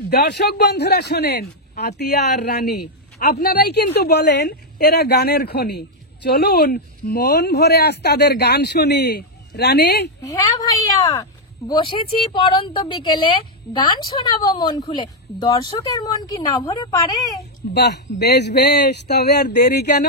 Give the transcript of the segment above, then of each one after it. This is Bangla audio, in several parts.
দর্শক বন্ধুরা শোনেন, আতিয়া আর রানী আপনারাই কিন্তু বলেন এরা গানের খনি। চলুন মন ভরে আজ তাদের গান শুনি। রানী? হ্যাঁ ভাইয়া, বসেছি পরন্ত বিকেলে, গান শোনাবো মন খুলে। দর্শকের মন কি না ভরে পারে? বাহ, বেশ বেশ, তবে আর দেরি কেন,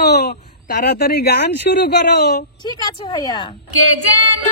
তাড়াতাড়ি গান শুরু করো। ঠিক আছে ভাইয়া। কে যেন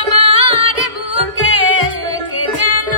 আমার বুকে, কে যেন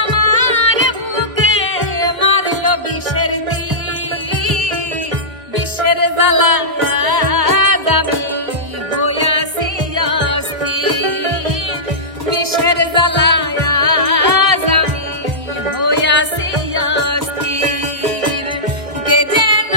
আমার বুকে মারলো বিষের তীর, বিষের জ্বালা আমি হইয়াছি অস্থির, বিষের জ্বালা আমি হইয়াছি অস্থির। কে যেন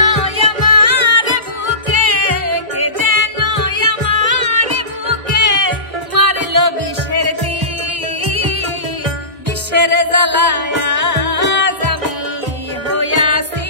আমার বুকে, কে যেন আমার বুকে মারলো বিষের তীর, বিষের জ্বালায় আমি হইয়াছি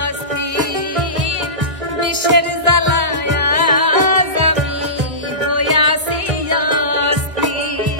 অস্থির, বিষের জ্বালায় আমি হইয়াছি অস্থির।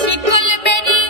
শিকল বেরি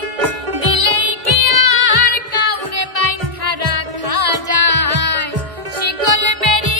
দিলেই কি আর কাউরে বাইন্ধা রাখা যায়? শিকল বেরি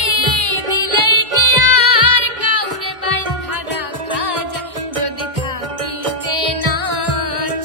দিলেই কি আর কাউরে বাইন্ধা রাখা যায়? যদি থাকিতে না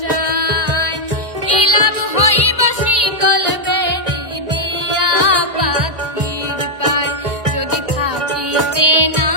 চায় কি লাভ হইব শিকল বেরি দিয়া পাখির পায়? যদি থাকিতে না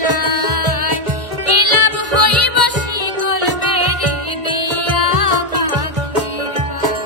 চায় কি লাভ হইব শিকল বেরি দিয়া পাখির পায়?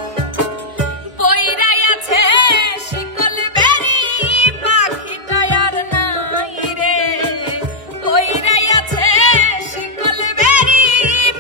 পইরাই আছে শিকল বেরি পাখিটা আর নাই রে, পইরাই আছে শিকল বেরি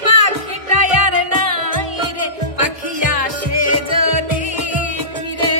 পাখিটা আর নাই রে। পাখি আসে যদি ফিরে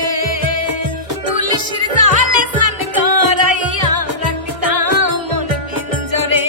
তুলসীর জালে স্নান করাইয়া রাখতাম মন পিঞ্জরে।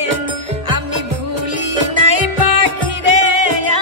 আমি ভুলি নাই পাখি রে,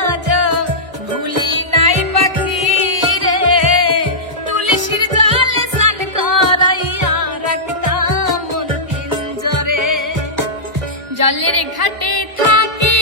আজ ভুলি নাই পাখি রে, তুলসীর জালে স্নান করাইয়া রাখতাম মন পিঞ্জরে। জলের ঘাটে থাকি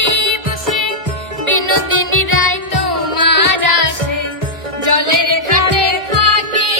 বসে বিনোদিনী রায় তোমার আসে, জলের ঘাটে থাকি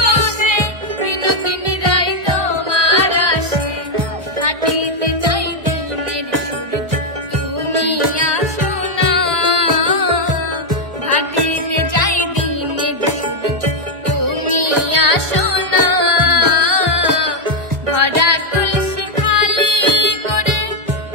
বসে বিনোদিনী রায় তোমার আসে। ঘাটিতে যাই দিনের সূর্য তুমি আসো না, ঘাটিতে যাই দিনের সূর্য তুমি আসো না। ভরা তুলসী থালি করে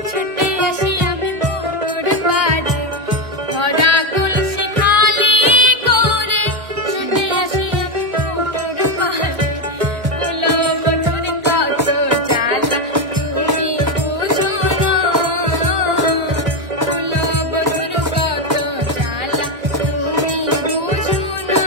ছুটে আসি আমি পুকুর পাড়ে, ভরা তুলসী থালি করে ছুটে আসি আমি পুকুর পাড়ে। হলো বধুর কত জ্বালা তুমি বুঝো না, হলো বধুর কত জ্বালা তুমি বুঝো না।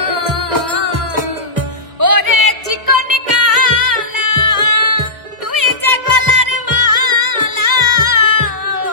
ওরে চিকন কালা তুই যে গলার মালা,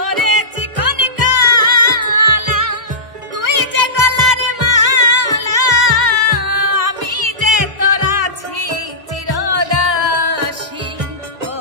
ওরে চিকন কালা তুই যে গলার মালা, আমি যে তোর আছি চিরদাসী। ও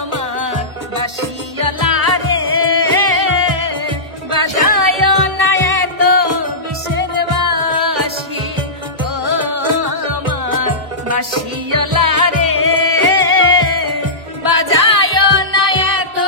আমার বাঁশিওয়ালা রে, বাজায় না এত বিষের বাঁশি। ও আমার বাঁশিওয়ালা রে, বাজায় না এত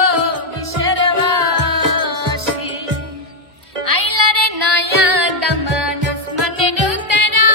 বিষের বাঁশি। আইলা রে নয়া দামান আসমানের উতেরা,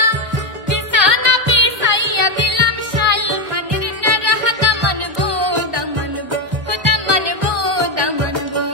বিছানা বিছাইয়া দিলাম শাই খানের নারা। দামান গো দামান গো, দামান গো দামান গো।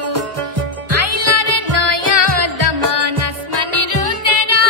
আইলা রে নয়া দামান আসমানের উতেরা,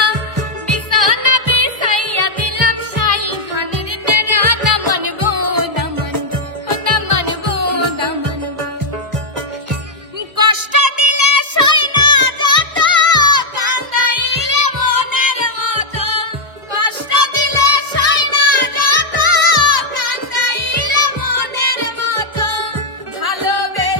বিছানা বিছাইয়া দিলাম শাই খানের নারা।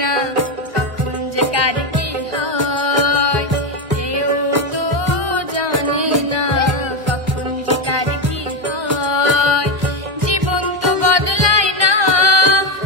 না কখন যে কার কি হয়, কেউ তো জানে না কখন যে কার কি হয়। জীবন তো বদলায় না,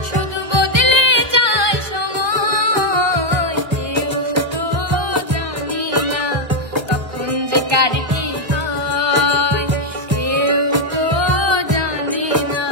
শুধু বদলে যায় সময়, কেউ তো জানে না কখন যে কার কি হয়, কেউ তো জানে না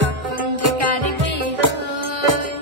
কখন যে কার কি হয়।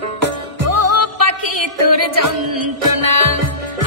ও পাখি তোর যন্ত্রণা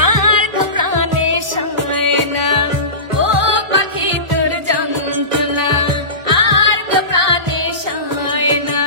আর তো প্রাণে সয় না, ও পাখি তোর যন্ত্রণা আর তো প্রাণে সয় না।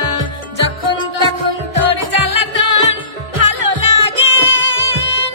যখন তখন তোর জ্বালাতন ভালো লাগে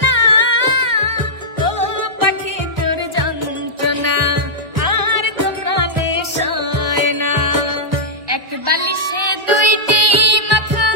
না, ও পাখি তোর যন্ত্রণা আর তো প্রাণে সয় না। এক বালিশে দুইটি মাথা,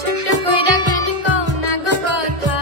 ছোট কইরা কেন কও না গো কথা,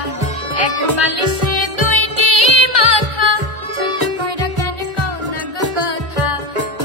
এক বালিশে দুইটি মাথা, ছোট কইরা কেন কও না গো কথা।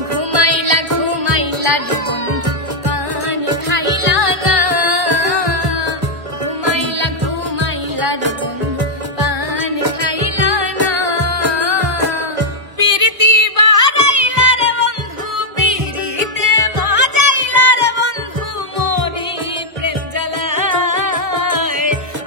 ঘুমাইলা ঘুমাইলা রে বন্ধু পান খাইলা না, ঘুমাইলা ঘুমাইলা রে বন্ধু পান খাইলা না। পিরিতি বাড়াইলা রে বন্ধু, পিরিতে বাজাইলা রে বন্ধু, মরি প্রেম জ্বালায়।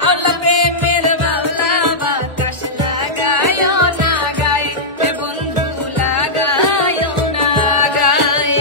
আল্লাহ প্রেমের বাউলা বাতাস লাগায় না গায় রে বন্ধু, লাগায় না গায়।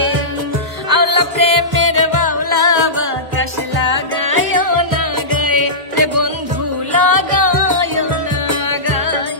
আল্লাহ প্রেমের বাউলা বাতাস লাগায় না গায় রে বন্ধু, লাগায় না গায়।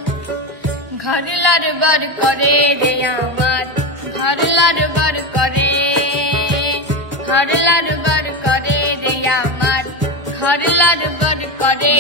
ঘর লারবার করে রে আমার, ঘর লারবার করে, ঘর লারবার করে রে আমার, ঘর লারবার করে।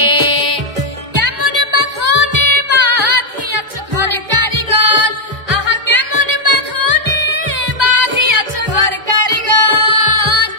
কেমন বাঁধনে বাঁধিয়াছ ঘর কারিগর, আহা কেমন বাঁধনে বাঁধিয়াছ ঘর কারিগর।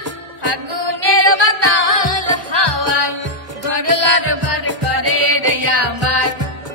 ফাগুনের বাতাল হাওয়ায় ঘর লারবার করে রে আমার,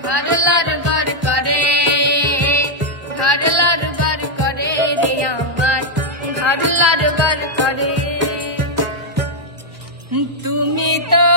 ঘর লারবার করে, ঘর লারবার করে রে আমার, ঘর লারবার করে। তুমি তো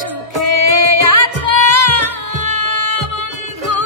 সুখে আছো বন্ধু,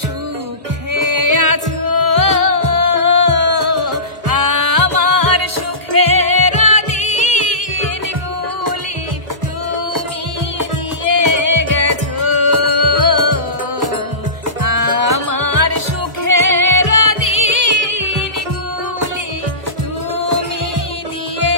সুখে আছো, আমার সুখের দিনগুলি তুমি নিয়ে গেছো, আমার সুখের দিনগুলি তুমি নিয়ে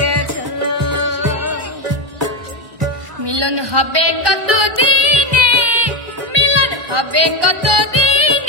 গেছো। মিলন হবে কত দিনে, মিলন হবে কত দিনে,